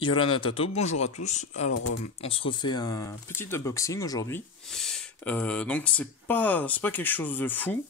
Yorana Tato, bonjour à tous. Alors, on se refait un petit unboxing aujourd'hui. Donc, c'est pas quelque chose de fou.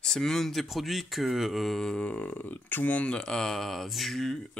C'est même des produits que tout le monde a vu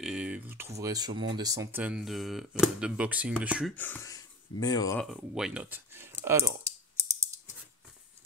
et vous trouverez sûrement des centaines d'unboxings dessus. Mais why not? Alors,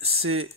c'est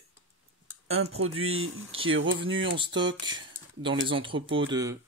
un produit qui est revenu en stock dans les entrepôts de.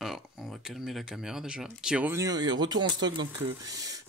Alors, on va calmer la caméra déjà. Qui est retour en stock donc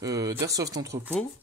d'Airsoft Entrepôt.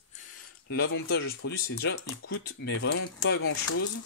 L'avantage de ce produit, c'est déjà, il coûte mais vraiment pas grand chose.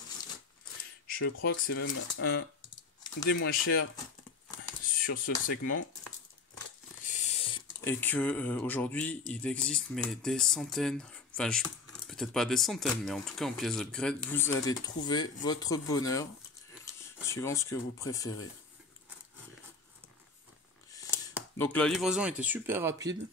Je crois que c'est même un des moins chers sur ce segment. Et que aujourd'hui, il existe mais des centaines, enfin peut-être pas des centaines, mais en tout cas en pièces d'upgrade, vous allez trouver votre bonheur suivant ce que vous préférez. Donc la livraison était super rapide.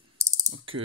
Donc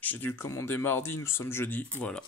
j'ai dû le commander mardi, nous sommes jeudi, voilà.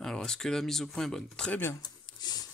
Alors est-ce que la mise au point est bonne? Très bien.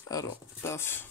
Alors, paf.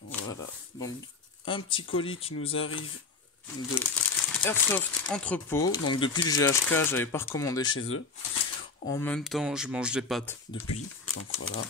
Voilà. Donc un petit colis qui nous arrive de Airsoft Entrepôt. Donc depuis le GHK, j'avais pas recommandé chez eux. En même temps, je mange des pâtes depuis. Donc voilà.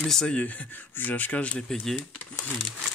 Mais ça y est, le GHK, je l'ai payé.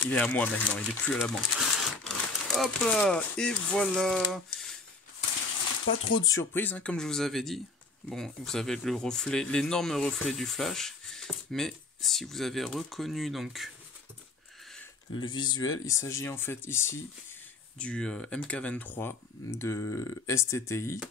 Il est à moi maintenant, il est plus à la banque. Hop là, et voilà. Pas trop de surprises, hein, comme je vous avais dit. Bon, vous avez le reflet, l'énorme reflet du flash. Mais si vous avez reconnu donc le visuel, il s'agit en fait ici du MK23 de STTI.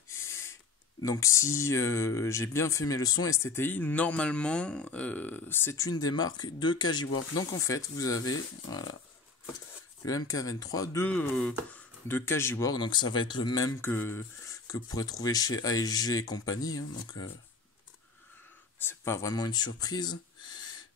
Donc si j'ai bien fait mes leçons, STTI, normalement, c'est une des marques de Kajiwork. Donc en fait, vous avez voilà, le MK23 de Kajiwork. Donc ça va être le même que vous pourrez trouver chez AEG et compagnie. Hein, donc c'est pas vraiment une surprise.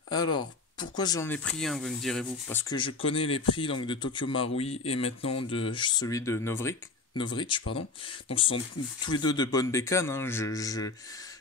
Alors, pourquoi j'en ai pris un, vous me direz-vous? Parce que je connais les prix donc, de Tokyo Marui et maintenant de celui de Novritsch, pardon. Donc ce sont tous les deux de bonnes bécanes. Hein. Je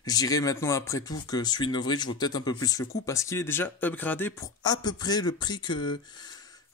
dirais maintenant après tout que celui de Novritsch vaut peut-être un peu plus le coup parce qu'il est déjà upgradé pour à peu près le prix que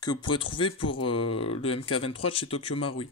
vous pourrez trouver pour le MK23 de chez Tokyo Marui.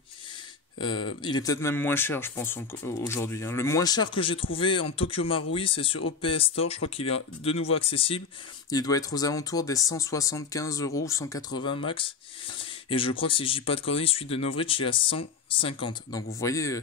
Il est peut-être même moins cher, je pense, aujourd'hui. Hein. Le moins cher que j'ai trouvé en Tokyo Marui, c'est sur OPS Store. Je crois qu'il est de nouveau accessible. Il doit être aux alentours des 175 € ou 180 max. Et je crois que si je dis pas de conneries, celui de Novritsch est à 150. Donc vous voyez,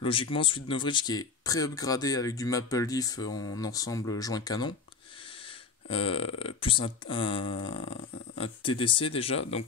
logiquement, celui de Novritsch qui est pré-upgradé avec du Maple Leaf en ensemble joint canon. Plus un TDC déjà. Donc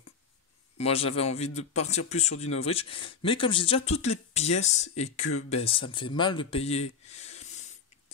moi j'avais envie de partir plus sur du Novritsch, mais comme j'ai déjà toutes les pièces et que ça me fait mal de payer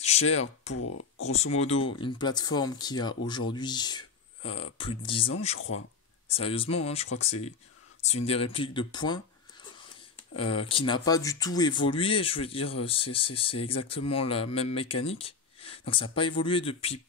cher pour grosso modo une plateforme qui a aujourd'hui plus de 10 ans je crois. Sérieusement, hein, je crois que c'est une des répliques de points qui n'a pas du tout évolué. Je veux dire, c'est exactement la même mécanique. Donc ça n'a pas évolué depuis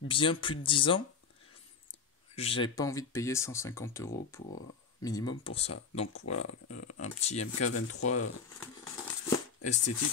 bien plus de 10 ans. J'avais pas envie de payer 150 € pour minimum pour ça. Donc voilà, un petit MK23 esthétique.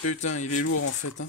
Putain, il est lourd en fait. Hein.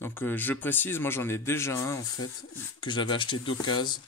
Donc je précise, moi j'en ai déjà un en fait, que j'avais acheté d'occasion.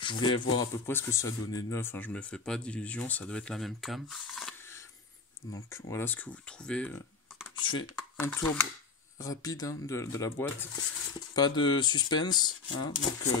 Je voulais voir à peu près ce que ça donnait neuf. Hein. Je me fais pas d'illusions, ça doit être la même cam. Donc voilà ce que vous trouvez. Je fais un tour rapide hein, de la boîte. Pas de suspense. Hein, donc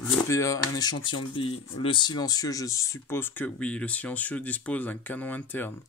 le PA, un échantillon de billes. Le silencieux, je suppose que oui, le silencieux dispose d'un canon interne.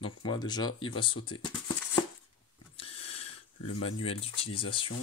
Donc moi déjà, il va sauter. Le manuel d'utilisation.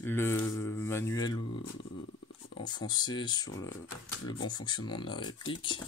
Le manuel en français sur le bon fonctionnement de la réplique.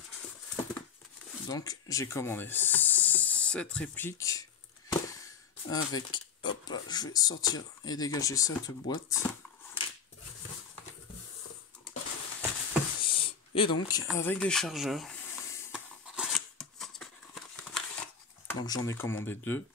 Donc j'ai commandé cette réplique avec, hop là, je vais sortir et dégager cette boîte. Et donc avec des chargeurs. Donc j'en ai commandé deux.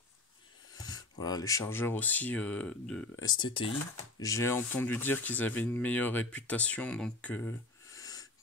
Voilà, les chargeurs aussi de STTI. J'ai entendu dire qu'ils avaient une meilleure réputation donc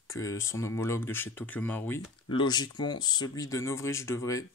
que son homologue de chez Tokyo Marui. Logiquement, celui de Novritsch devrait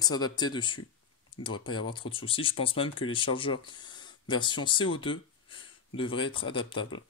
s'adapter dessus. Il ne devrait pas y avoir trop de soucis. Je pense même que les chargeurs version CO2 devrait être adaptable.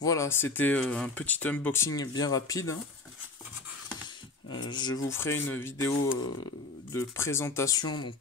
Voilà, c'était un petit unboxing bien rapide, hein. Je vous ferai une vidéo de présentation donc,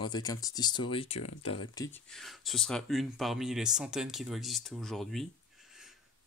avec un petit historique de la réplique. Ce sera une parmi les centaines qui doivent exister aujourd'hui.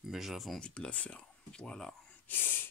Mais j'avais envie de la faire. Voilà.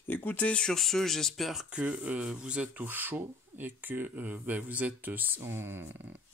Écoutez, sur ce, j'espère que vous êtes au chaud et que vous êtes en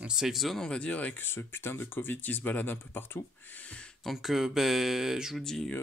safe zone, on va dire, avec ce putain de Covid qui se balade un peu partout. Donc, je vous dis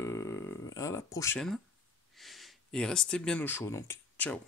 à la prochaine et restez bien au chaud. Donc, ciao.